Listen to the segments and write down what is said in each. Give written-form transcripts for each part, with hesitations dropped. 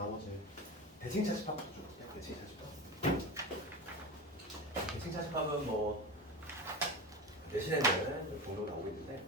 나머지 대칭 차집합부터 좀 볼게요. 대칭 차집합. 대칭 차집합은 뭐 내신에는 종종 나오고 있는데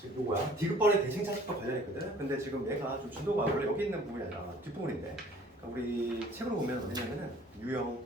지금 요거야. 디귿번에 대칭 차집합 관련했거든. 근데 지금 얘가 좀 진도가 원래 여기 있는 부분이 아니라 뒷부분인데 그러니까 우리 책으로 보면 어디냐면은 유형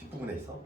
뒷부분에 있어.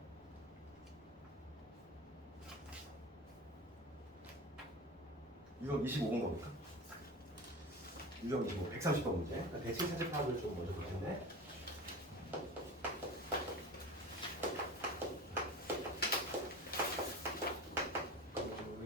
유형 25번 겁니까? 유형 25, 130번 문제. 그러니까 대칭 차집합을 좀 먼저 볼 텐데.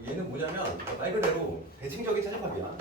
얘는 뭐냐면 말 그대로 대칭적인 차집합이야.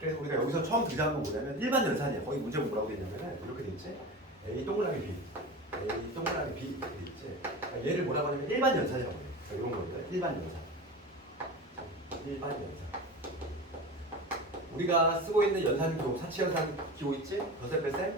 그래서 우리가 여기서 처음 등장한 건 뭐냐면 일반 연산이야. 거기 문제 뭐라고 돼 있냐면 이렇게 돼 있지. A 동그라미 B, A 동그라미 B 이렇게 돼 있지. 그러니까 얘를 뭐라고 하냐면 일반 연산이라고 해. 그러니까 이런 거거든. 일반 연산. 일반 연산. 우리가 쓰고 있는 연산기호, 사치연산 기호 있지? 더셈 뺄셈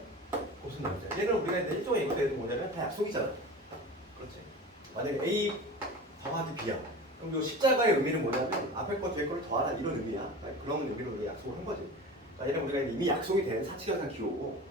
곱셈 나누셈. 얘는 우리가 이제 일종의 이것도 뭐냐면 다 약속이잖아. 그렇지. 만약에 A 더하기 B야. 그럼 이 십자가의 의미는 뭐냐면 앞에 거 뒤에 거를 더하라 이런 의미야. 그러니까 그런 의미로 우리가 약속을 한 거지. 그러니까 얘는 우리가 이미 약속이 된 사치연산 기호고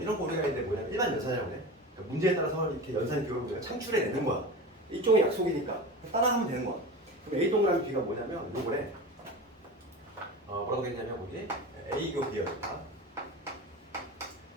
이런 거 우리가 이제 뭐냐면 일반 연산이라고 해. 그러니까 문제에 따라서 이렇게 연산 기호를 우리가 창출해내는 거야. 일종의 약속이니까 따라하면 되는 거야. 그럼 A 동그라미 B가 뭐냐면 요거래. 뭐라고 되냐면 거기 A교 B여줬다.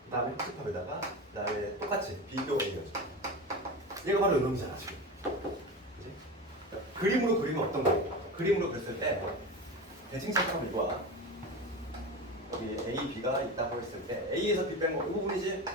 그 다음에 합집합에다가 그 다음에 똑같이 B교 A여줬다. 얘가 바로 이놈이잖아 지금. 그치? 그러니까 그림으로 그리면 어떤 거예요? 그림으로 그렸을 때 대칭 차집합을 이거야. 여기 A, B가 있다고 했을 때 A에서 B 뺀 거 이 부분이지.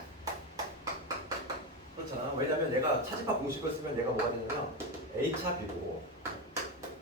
그렇잖아. 왜냐면 얘가 차집합 공식을 쓰면 얘가 뭐가 되냐면 A차 B고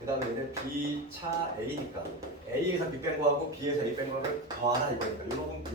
그 다음에 얘는 B차 A니까 A에서 B 뺀 거하고 B에서 A 뺀 거를 더하라 이거니까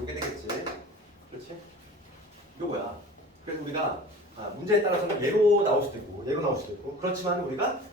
요게 되겠지. 그렇지? 요거야. 그래서 우리가 문제에 따라서는 얘로 나올 수도 있고 얘로 나올 수도 있고 그렇지만 우리가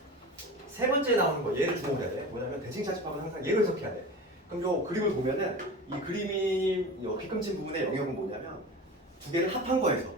세 번째 나오는 거 얘를 주목해야 돼. 뭐냐면 대칭 차집합은 항상 얘로 해석해야 돼. 그럼 요 그림을 보면은 이 그림이 뒷금친 부분의 영역은 뭐냐면 두 개를 합한 거에서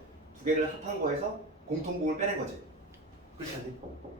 공통부분을 빼낸 거지. 그렇지 않니?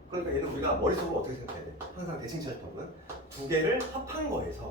그러니까 얘는 우리가 머릿속으로 어떻게 생각해야 돼? 항상 대칭 차집합은 두 개를 합한 거에서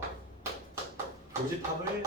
교집합을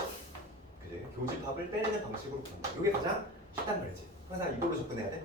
빼내는 방식으로 본다. 이게 가장 쉽단 말이지. 항상 이걸로 접근해야 돼.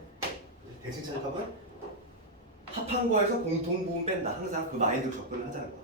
대칭 차집합은 합한 거에서 공통부분 뺀다. 항상 그 마인드로 접근을 하자는 거야.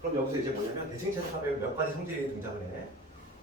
그럼 여기서 이제 뭐냐면 대칭 차집합에 몇 가지 성질이 등장을 해.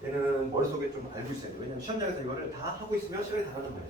얘는 머릿속에 좀 알고 있어야 돼. 왜냐면 시험장에서 이거를 다 하고 있으면 시간이 다 간단 말이야.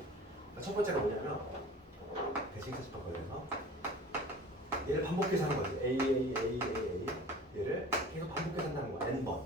그러니까 첫 번째가 뭐냐면 대칭 차집합 관련해서 얘를 반복해서 하는 거지. A 얘를 계속 반복해서 한다는 거야. N번.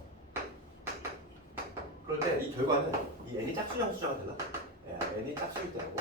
그럴 때 이 결과는 이 N이 짝수냐 홀수냐가 달라. N이 짝수일 때하고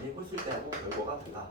N이 홀수일 때하고 결과가 달라.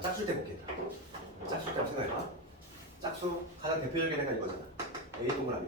짝수일 때 볼게. 짝수일 때라고 생각해봐. 짝수 가장 대표적인 애가 이거잖아. A 동그라미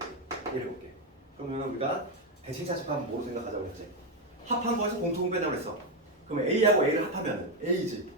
얘를 볼게. 그러면 우리가 대칭 차집합은 뭐로 생각하자고 했지? 합한 거에서 공통분 빼자고 했어. 그럼 A하고 A를 합하면 A지.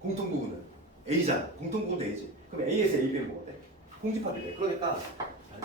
공통부분은 A잖아. 공통부분도 A지. 그럼 A에서 A 빼면 뭐가 돼? 공집합이 돼. 그러니까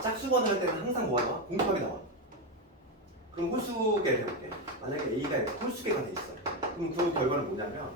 짝수번을 할 때는 항상 뭐가 나와? 공집합이 나와. 그럼 홀수계를 해볼게. 만약에 A가 홀수계가 돼 있어. 그럼 그 결과는 뭐냐면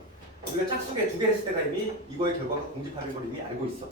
우리가 짝수계 두 개 했을 때가 이미 이거의 결과가 공집합인 걸 이미 알고 있어.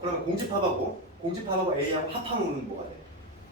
그러면 공집합하고 A하고 합하면 뭐가 돼?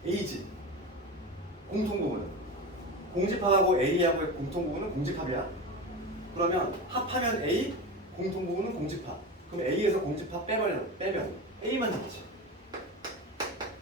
A지. 공통부분은 공집합하고 A하고의 공통부분은 공집합이야. 그러면 합하면 A, 공통부분은 공집합. 그럼 A에서 공집합 빼면 A만 남지.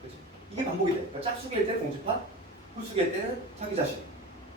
그렇지? 이게 반복이 돼. 그러니까 짝수계일 때는 공집합, 홀수계일 때는 자기 자신.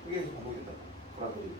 그게 계속 반복이 된다. 그런 거지.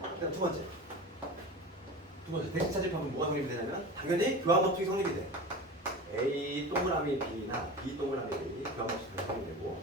그다음 두 번째 대칭 차집합은 뭐가 성립이 되냐면 당연히 교환 법칙이 성립이 돼. A 동그라미 B나 B 동그라미 A 교환 법칙이 성립이 되고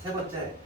세 번째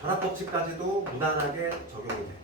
결합 법칙까지도 무난하게 적용이 돼.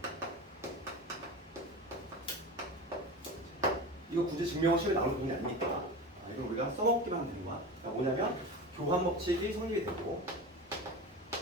이거 굳이 증명은 시험에 나오는 부분이 아니니까 이건 우리가 써먹기만 하면 되는 거야. 그러니까 뭐냐면 교환 법칙이 성립이 되고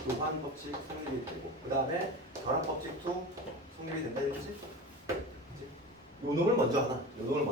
그 다음에 결합 법칙도 성립이 된다 이거지? 요 놈을 먼저 하나 결과가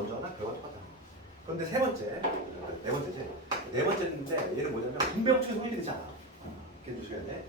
똑같아. 그런데 네 번째인데 얘는 뭐냐면 분배 법칙이 성립이 되지 않아. 이렇게 주셔야 돼.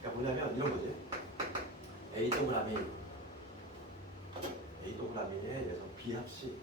그러니까 뭐냐면 이런 거지. A 동그라미에 의해서 B 합식.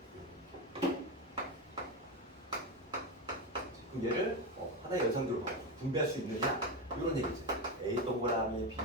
그럼 얘를 하나의 연산으로 분배할 수 있느냐? 이런 얘기지. A 동그라미 B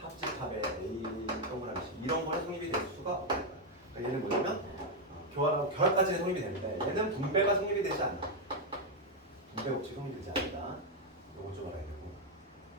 합집합에 A 동그라미 C 이런 거는 성립이 될 수가 없는 거야. 그러니까 얘는 뭐냐면 교환까지는 성립이 되는데 얘는 분배가 성립이 되지 않아. 분배 법칙이 성립되지 않는다. 이거 좀 알아야 되고.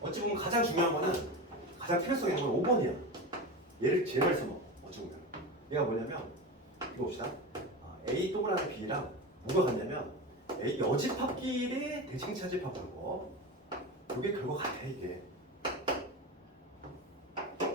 어찌 보면 가장 중요한 거는 가장 필요성 있는 건 5번이야. 얘를 제일 많이 써먹어. 어찌 보면. 얘가 뭐냐면 이거 봅시다. A 동그라미 B랑 뭐가 같냐면 A 여집합끼리 대칭차집합하는 거. 이게 결과 같아 이게.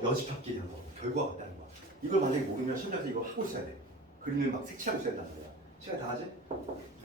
여집합끼리 한 거. 결과가 같다는 거. 이걸 만약에 모르면 시험장에서 이거 하고 있어야 돼. 그림을 막 색칠하고 있어야 된단 말이야. 시간 다 하지?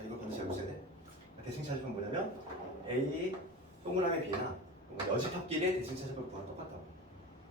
이걸 반드시 알고 있어야 돼. 대칭차집합은 뭐냐면 A 동그라미 B나 여집합끼리 대칭차집합을 구하는 똑같다고.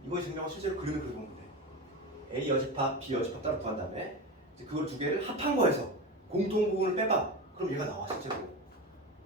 이거의 증명은 실제로 그림을 그려보면 돼. A 여집합, B 여집합 따로 구한 다음에 이제 그걸 두 개를 합한 거에서 공통 부분을 빼봐. 그럼 얘가 나와 실제로.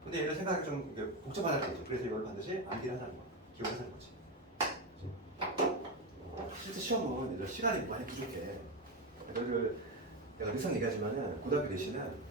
근데 얘를 생각하기 좀 복잡하다는 거지. 그래서 이걸 반드시 암기를 하자는 거야. 기억하자는 거지. 실제 시험 보면 얘들 시간이 많이 부족해. 내가 항상 얘기하지만은 고등학교 내신은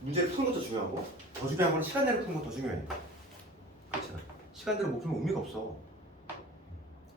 문제를 푸는 것도 중요하고 더 중요한 건 시간 내로 푸는 것도 더 중요해. 그렇잖아. 시간 내로 못 풀면 의미가 없어.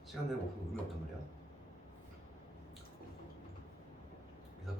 시간 내로 못 풀면 의미가 없단 말이야.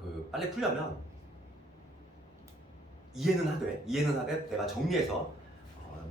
그래서 빨리 풀려면 이해는 하되 내가 정리해서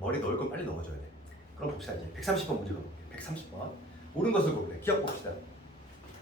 머리 넣을 건 빨리 넣어줘야 돼. 그럼 봅시다. 이제 130번 문제 가볼게. 130번 옳은 것을 고르래. 기억 봅시다.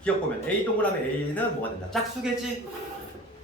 기억 보면 A 동그라미 A는 뭐가 된다? 짝수개지?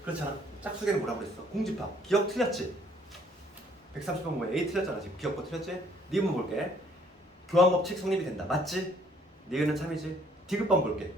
그렇잖아. 짝수개는 뭐라고 그랬어? 공집합. 기억 틀렸지? 130번 보면 A 틀렸잖아. 지금 기억도 틀렸지? 니은 볼게. 교환법칙 성립이 된다. 맞지? 니은은 참이지? 디귿번 볼게.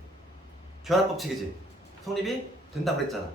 교환법칙이지? 성립이 된다고 그랬잖아.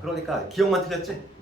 그러니까 기억만 틀렸지?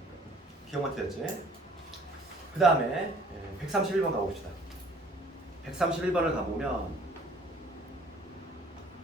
기억만 틀렸지? 그 다음에 131번 가봅시다. 131번을 가보면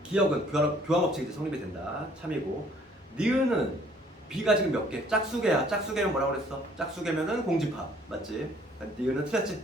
기억은 교환법칙이 성립이 된다. 참이고 니은은 B가 지금 몇 개? 짝수개야. 짝수개면 뭐라고 그랬어? 짝수개면은 공집합. 맞지? 니은은 틀렸지?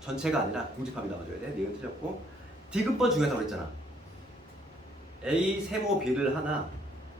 전체가 아니라 공집합이 나와줘야 돼. 니은 틀렸고 디귿번 중요하다고 그랬잖아. A 세모 B를 하나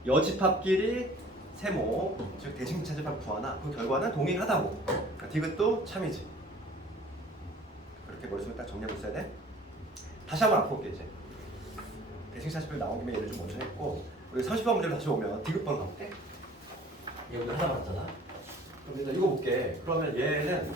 여집합끼리 세모 즉 대칭차집합 구하나 그 결과는 동일하다고. 그러니까 디귿도 참이지. 그렇게 머릿속에 딱 정리하고 있어야 돼. 다시 한번 앞으로 볼게 이제. 대칭차집합이 나온 김에 얘를 좀 먼저 했고 우리 30번 문제로 다시 오면 디귿번 가볼게. 얘 오늘 하나 받았잖아. 그럼 일단 이거 볼게. 그러면 얘는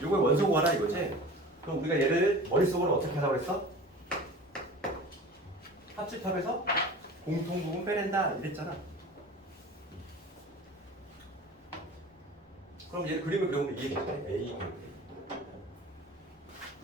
요걸 원소 구하라 이거지? 그럼 우리가 얘를 머릿속으로 어떻게 하라고 그랬어? 합집합에서 공통 부분 빼낸다 이랬잖아. 그럼 얘 그림을 그려보면 이해되지? A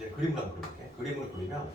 얘 그림을 한번 그려볼게. 그림을 그리면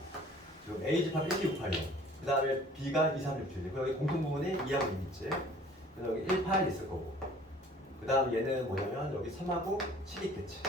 지금 A 집합 1, 2, 6, 8이야. 그 다음에 B가 2, 3, 6, 7. 여기 공통 부분이 2하고 2 있지. 그 다음에 여기 1, 8 있을 거고. 그 다음 얘는 뭐냐면 여기 3하고 7이 있겠지.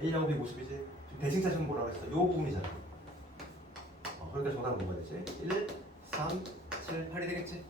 A하고 B 모습이지. 대칭사식은 뭐라고 했어? 요 부분이잖아. 그러니까 정답은 뭐가 되지? 1, 3, 7, 8이 되겠지?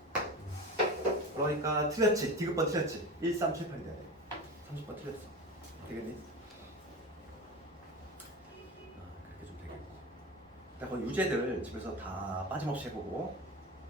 그러니까 틀렸지. 디귿번 틀렸지. 1, 3, 7, 8이 돼야 돼. 30번 틀렸어. 되겠니? 그렇게 좀 되겠고. 그러니까 그 유제들 집에서 다 빠짐없이 해보고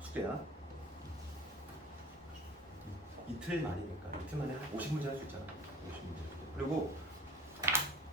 숙제야. 이틀 만이니까 이틀 만에 한 50문제 할 수 있잖아. 50문제. 그리고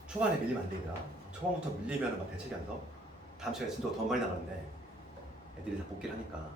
초반에 밀리면 안 되더라. 초반부터 밀리면 막 대책이 안 서. 다음 시간에 진도가 더 많이 나가는데 애들이 다 복귀를 하니까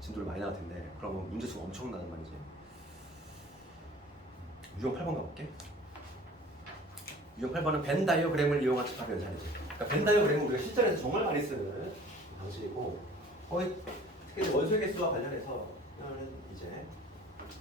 진도를 많이 나갈 텐데 그러면 문제 수가 엄청나단 말이지. 유형 8번 가볼게. 유형 8번은 벤 다이어그램을 이용한 집합의 연산이지. 그러니까 벤 다이어그램은 우리가 실전에서 정말 많이 쓰는 방식이고 거의 특히 원소의 개수와 관련해서 이제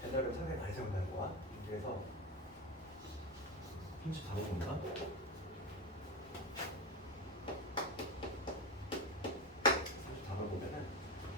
벤 다이어그램 상당히 많이 사용하는 거야. 그래서 34번입니다.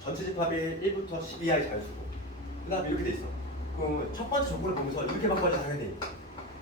전체 집합이 1부터 12하의 자연수고 그 다음에 이렇게 돼 있어. 그럼 첫 번째 조건을 보면서 이렇게 바꿔야지 당연히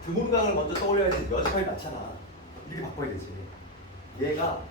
드문강을 먼저 떠올려야지. 여집합이 많잖아. 이렇게 바꿔야 되지. 얘가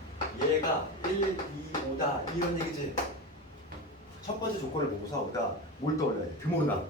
1, 2, 5다 이런 얘기지. 첫 번째 조건을 보고서 우리가 뭘 떠올려야 돼? 드문강.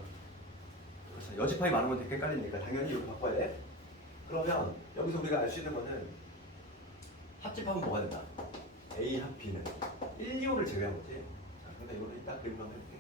그래서 여집합이 많으면 되게 헷갈리니까 당연히 이렇게 바꿔야 돼. 그러면 여기서 우리가 알 수 있는 거는 합집합은 뭐가 된다? A 합 B는 1, 2, 5를 제외한 거지. 그러니까 이거를 이따 그림을 한번 해볼게.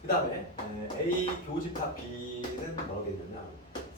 그 다음에 A 교집합 B는 뭐라고 되어 있냐면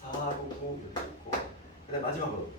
4, 9, 9 이렇게 있고 그 다음에 마지막으로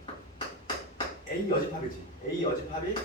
A 여집합이지. A 여집합이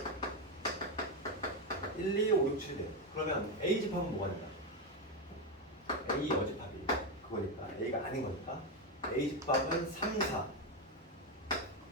1, 2, 5, 6, 7이 그러면 A 집합은 뭐가 된다? A 여집합이 그거니까 A가 아닌 거니까 A 집합은 3, 4,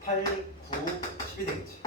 8, 9, 10이 되겠지.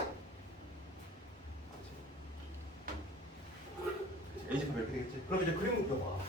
A 집합이 이렇게 되겠지. 그럼 이제 그림을 그려봐.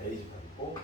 A 집합 있고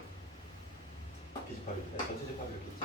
B 집합이 있네. 전체 집합이 이렇게 있지.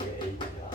이게 A야.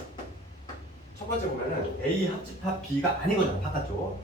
첫 번째 보면은 A 합집합 B가 아닌 거잖아. 바깥쪽.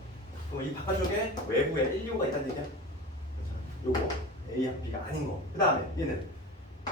그럼 이 바깥쪽에 외부에 1, 2가 있다는 얘기야. 요거 A 합 B가 아닌 거. 그 다음에 얘는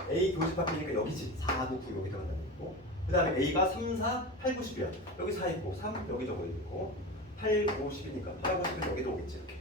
A 교집합 B니까 여기지. 4, 9, 9 여기 들어간다는 얘기고. 그 다음에 A가 3, 4, 8, 9, 10이야. 여기 4 있고 3 여기 저거 있고 8, 9, 10이니까 8, 9, 10은 여기도 오겠지. 이렇게.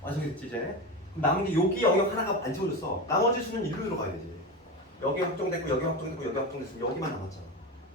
완성됐지 이제? 그럼 남은 게 여기 영역 하나가 안 채워졌어. 나머지 수는 일로 들어가야 되지. 여기 확정됐고 여기 확정됐고 여기 확정됐으면 여기만 남았잖아.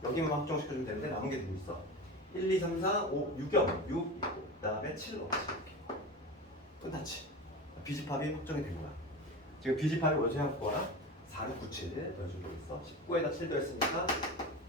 여기만 확정시켜주면 되는데 남은 게 누구 있어? 1, 2, 3, 4, 5, 6역 6, 그 다음에 7 넣었지. 이렇게. 끝났지. B집합이 확정이 된 거야. 지금 B집합이 원소형 구하라 4, 6, 9, 7 넣어준 거 있어. 19에다 7 더했으니까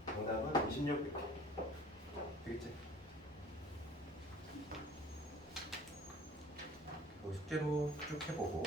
정답은 26 이렇게 되겠지? 여기 숙제로 쭉 해보고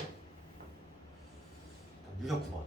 유형 9번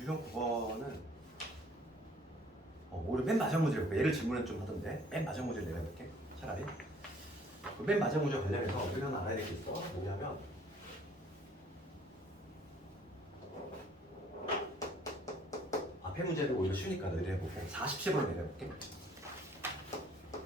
유형 9번은 오히려 맨 마지막 문제를 볼게. 얘를 질문을 좀 하던데 맨 마지막 문제를 내가 볼게. 차라리 맨 마지막 문제 관련해서 우리가 하나 알아야 될 게 있어. 뭐냐면 앞에 문제를 오히려 쉬우니까 너희들 해보고 47번을 내가 볼게.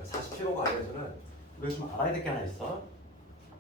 47번 관련해서는 우리가 좀 알아야 될 게 하나 있어.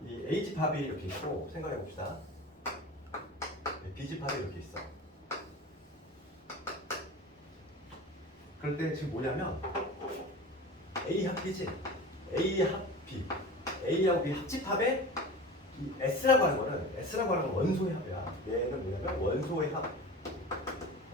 이 A집합이 이렇게 있고 생각해 봅시다. B집합이 이렇게 있어. 그럴 때 지금 뭐냐면 A 합 B지. A 합 B. A하고 B 합집합에 이 S라고 하는 건 원소의 합이야. 얘는 뭐냐면 원소의 합.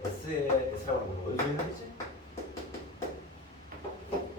S라고 하는 건 원소의 합이지.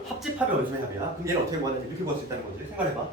합집합의 원소의 합이야. 그럼 얘를 어떻게 구하느냐 이렇게 구할 수 있다는 거지. 생각해봐.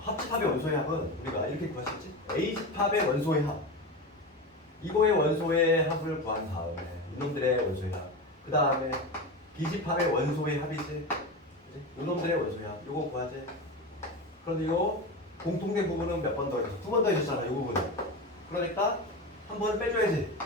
합집합의 원소의 합은 우리가 이렇게 구할 수 있지. A집합의 원소의 합. 이거의 원소의 합을 구한 다음에 이놈들의 원소의 합. 그 다음에 B집합의 원소의 합이지. 이놈들의 원소의 합. 요거 구하지. 그런데 요 공통된 부분은 몇 번 더해서 2번 더해줬잖아. 요 부분은. 그러니까 한 번을 빼줘야지.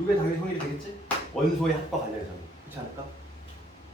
요게 당연히 성립이 되겠지? 원소의 합과 관련해서. 그렇지 않을까?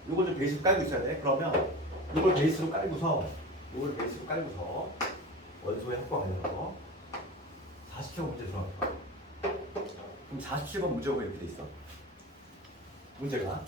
요걸 좀 베이스로 깔고 있어야 돼. 그러면 이걸 베이스로 깔고서 원소의 합과 관련해서 47번 문제 들어갈 거야. 그럼 47번 문제가 이렇게 돼 있어. 문제가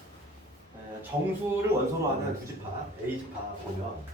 정수를 원소로 하는 두 집합 A집합 보면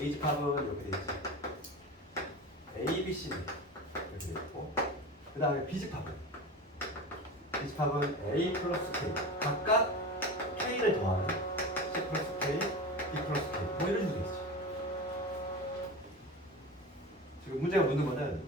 A집합은 이렇게 돼 있지. A, B, C 이렇게 돼 있고 그 다음에 B집합은 A 플러스 K 각각 K를 더하는 C 플러스 K, B 플러스 K 뭐 이런 식으로 돼 있지. 지금 문제가 묻는 거는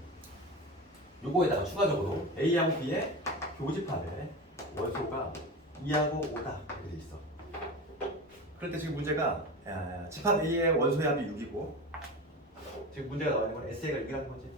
요거에다가 추가적으로 A하고 B의 교집합의 원소가 2하고 5다 이렇게 돼 있어. 그럴 때 지금 문제가 집합 A의 원소의 합이 6이고 지금 문제가 나와 있는 건 SA가 6이라는 거지.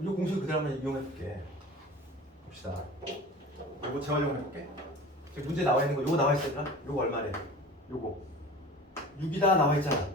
이 공식을 그대로 한번 이용해 볼게. 봅시다. 이거 재활용을 해볼게. 지금 문제 나와 있는 거 요거 나와 있었나? 요거 얼마래? 요거 6이다 나와 있잖아.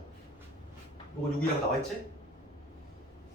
요거 6이라고 나와 있지?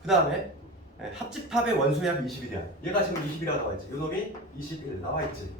그 다음에 합집합의 원소의 합이 21이야. 얘가 지금 20이라고 나와 있지. 요 놈이 21 나와 있지.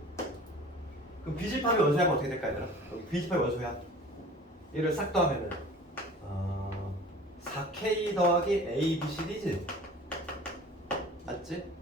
그럼 B집합의 원소의 합은 어떻게 될까 얘들아? 여기 B집합의 원소의 합 얘를 싹 더하면은 4K 더하기 A, B, C, D지? 맞지?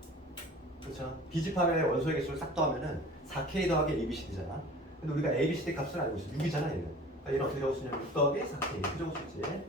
그렇죠? B집합의 원소의 개수를 싹 더하면은 4K 더하기 A, B, C, D잖아. 근데 우리가 A, B, C, D 값을 알고 있어. 6이잖아 얘는. 그러니까 얘는 어떻게 적을 수 있냐면 6 더하기 4K 이렇게 적을 수 있지.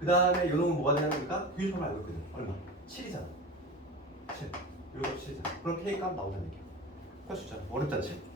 그 다음에 요 놈은 뭐가 되냐면 우리가 교집합을 알고 있거든. 얼마? 7이잖아. 7. 요거 7이잖아. 그럼 K 값 나오자는 얘기야. 할 수 있잖아. 어렵지 않지?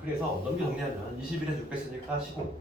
그래서 넘겨 정리하면 21에서 6 뺐으니까 15.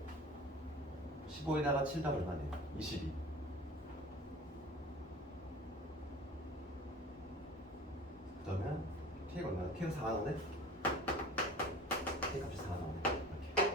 15에다가 7 더하면 얼마네? 22. 그러면 K가 얼마나? K가 4가 나오네? K 값이 4가 나오네. 이렇게.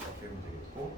이렇게 하면 되겠고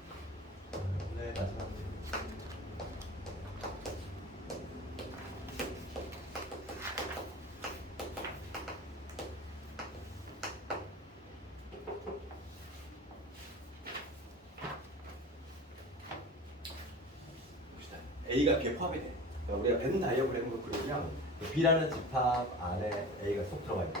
A가 B에 포함이 돼. 그러니까 우리가 벤 다이어그램으로 그리면 B라는 집합 안에 A가 쏙 들어가 있는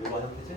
이러한 형태지?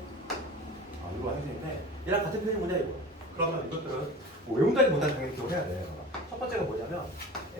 이러한 형태인데 얘랑 같은 편이 뭐냐 이거. 그러면 이것들은 뭐 외운다기보다는 당연히 기억해야 돼. 첫 번째가 뭐냐면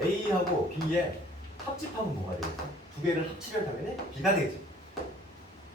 A하고 B의 합집합은 뭐가 되겠어? 두 개를 합치면 당연히 B가 되겠지.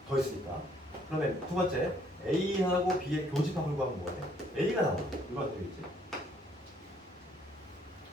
더 있으니까. 그러면 두 번째 A하고 B의 교집합을 구하면 뭐가 돼? A가 나와. 이러한 되겠지.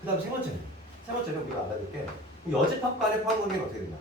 그 다음 세 번째는 우리가 알아둘 게 여집합 간의 포함관계는 어떻게 되냐?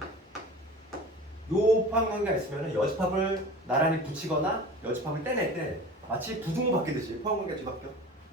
요 포함관계가 있으면 여집합을 나란히 붙이거나 여집합을 떼낼 때 마치 부등호 바뀌듯이 포함관계가 뒤바뀌어.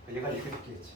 얘가 이렇게 바뀌겠지.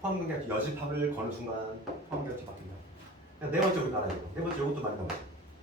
포함관계가 여집합을 거는 순간 포함관계가 뒤바뀐다. 네 번째 우리가 알아야 돼. 네 번째 이것도 많이 나와.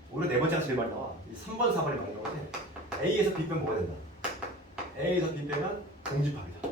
오히려 네 번째가 제일 많이 나와. 이 3번, 4번이 많이 나오지. A에서 B 빼면 뭐가 된다? A에서 B 빼면 공집합이다.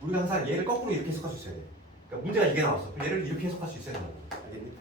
우리가 항상 얘를 거꾸로 이렇게 해석할 수 있어야 돼. 그러니까 문제가 이게 나왔어. 그럼 얘를 이렇게 해석할 수 있어야 된다고. 알겠니?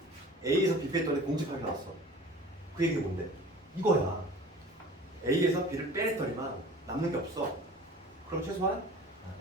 A에서 B 뺐더니 공집합이 나왔어. 그 얘기가 뭔데? 이거야. A에서 B를 빼냈더니만 남는 게 없어. 그럼 최소한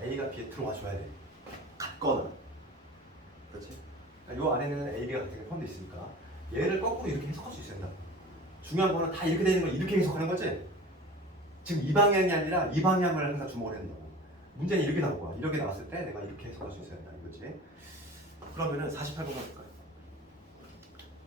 A가 B에 들어와 줘야 돼. 같거나. 그렇지? 그러니까 요 안에는 A, B가 같은 게 포함되어 있으니까 얘를 거꾸로 이렇게 해석할 수 있어야 된다. 중요한 거는 다 이렇게 되는 걸 이렇게 해석하는 거지? 지금 이 방향이 아니라 이 방향을 항상 주목을 해야 된다고. 문제는 이렇게 나올 거야. 이렇게 나왔을 때 내가 이렇게 해석할 수 있어야 된다. 이거지? 그러면은 48번 가볼까요?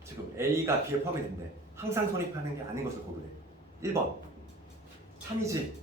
지금 A가 B에 포함이 됐는데 항상 선입하는 게 아닌 것을 고르래. 1번 참이지.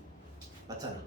맞잖아.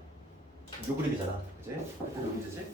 요 그림이잖아. 그치? 요 문제지?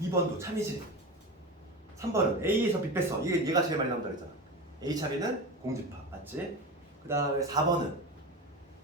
2번도 참이지. 3번은 A에서 B 뺐어. 얘가 제일 많이 나온다 그랬잖아. A 참이는 공집합. 맞지? 그 다음에 4번은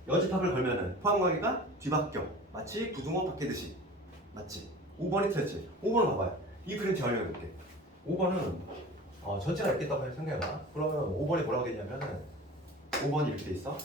여집합을 걸면은 포함관계가 뒤바뀌어. 마치 부등호 바뀌듯이. 맞지? 5번이 틀렸지? 5번을 봐봐요. 이 그림 제가 설명해볼게. 5번은 전체가 있겠다고 생각해봐. 그러면 5번이 뭐라고 되냐면은 5번이 이렇게 돼 있어.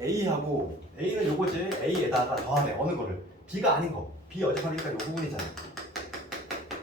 A하고 A는 요거지. A에다가 더하네. 어느 거를? B가 아닌 거. B 여집합이니까 요 부분이잖아.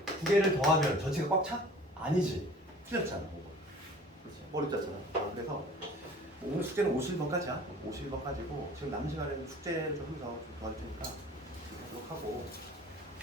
두 개를 더하면 전체가 꽉 차? 아니지. 틀렸잖아. 5번. 그렇지. 어렵잖아. 그래서 오늘 숙제는 51번까지야. 51번까지고 지금 남은 시간에는 숙제를 좀 하면서 좀 도와줄 테니까 계속 하고.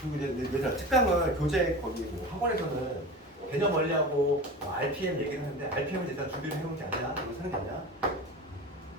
그리고 이제 얘들아 특강은 교재 거기 뭐 학원에서는 개념 원리하고 RPM 얘기를 하는데 RPM을 일단 준비를 해놓은 게 아니야. 이거 사는 게 아니야.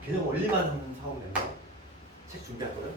개념 원리만 하는 상황 된다. 책 준비할 거는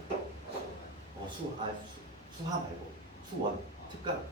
수하 말고 수원 특강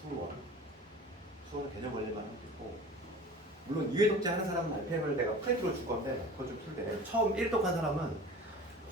수원은 개념 원리만 하면 되고 물론 2회 독재 하는 사람은 RPM을 내가 프린트로 줄 건데 그건 좀 틀대. 처음 1독한 사람은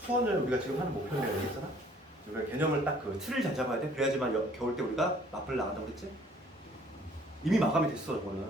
수원을 우리가 지금 하는 목표를 내가 얘기했잖아. 우리가 개념을 딱 그 틀을 잘 잡아야 돼. 그래야지만 겨울 때 우리가 마플 나간다고 그랬지? 이미 마감이 됐어. 저거는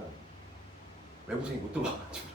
외부생이 못 들어와가지고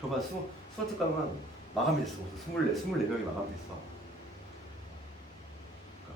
저번 수원 특강은 마감이 됐어. 24명이 마감이 됐어.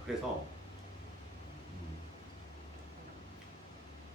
그래서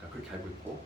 그렇게 알고 있고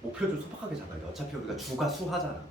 목표 좀 소박하게 잡아야 돼. 어차피 우리가 주가 수하잖아.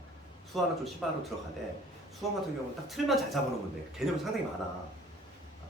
수하는 좀 시바로 들어가되 수원 같은 경우는 딱 틀만 잘 잡아놓으면 돼. 개념이 상당히 많아.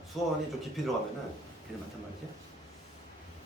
수원이 좀 깊이 들어가면은 개념 많단 말이지.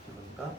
그러니까